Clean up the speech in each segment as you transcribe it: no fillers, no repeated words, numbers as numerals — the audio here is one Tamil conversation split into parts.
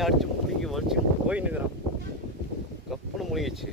அவனே அடிச்சு வலிச்சு போயின்னுக்கிறான். கப்புன்னு முழுங்கிச்சு.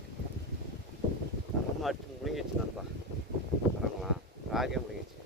நம்ம அடிச்சு முழுங்கிச்சு நண்பா. வராங்களா ராகே முழுங்கிச்சு.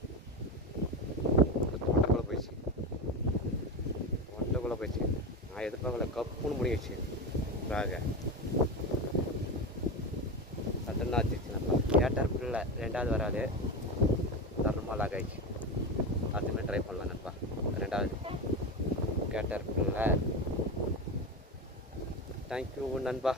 தொண்டைக்குள்ளே போயிடுச்சு. நான் எதிர்பார்க்கல, கப்புன்னு முழுங்கிச்சு ராக. சட்டன்னா ஆச்சு நண்பா. கேட்டார் பிள்ளை 2வது வராது. தரமாக லாக் ஆயிடுச்சு. அதுமாதிரி ட்ரை பண்ணலாம் நண்பா. 2வது கேட்டார் பிள்ளை. தேங்க்யூ நண்பா.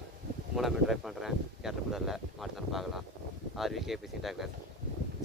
3ஆம் ட்ரை பண்ணுறேன். கேட்டர் பிள்ளை இல்லை மாட்டு தான் பார்க்கலாம். RVKP சிண்டா கிளாஸ்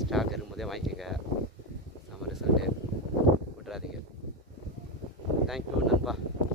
ஸ்டாக் இருக்கும்போதே வாங்கிக்கோங்க.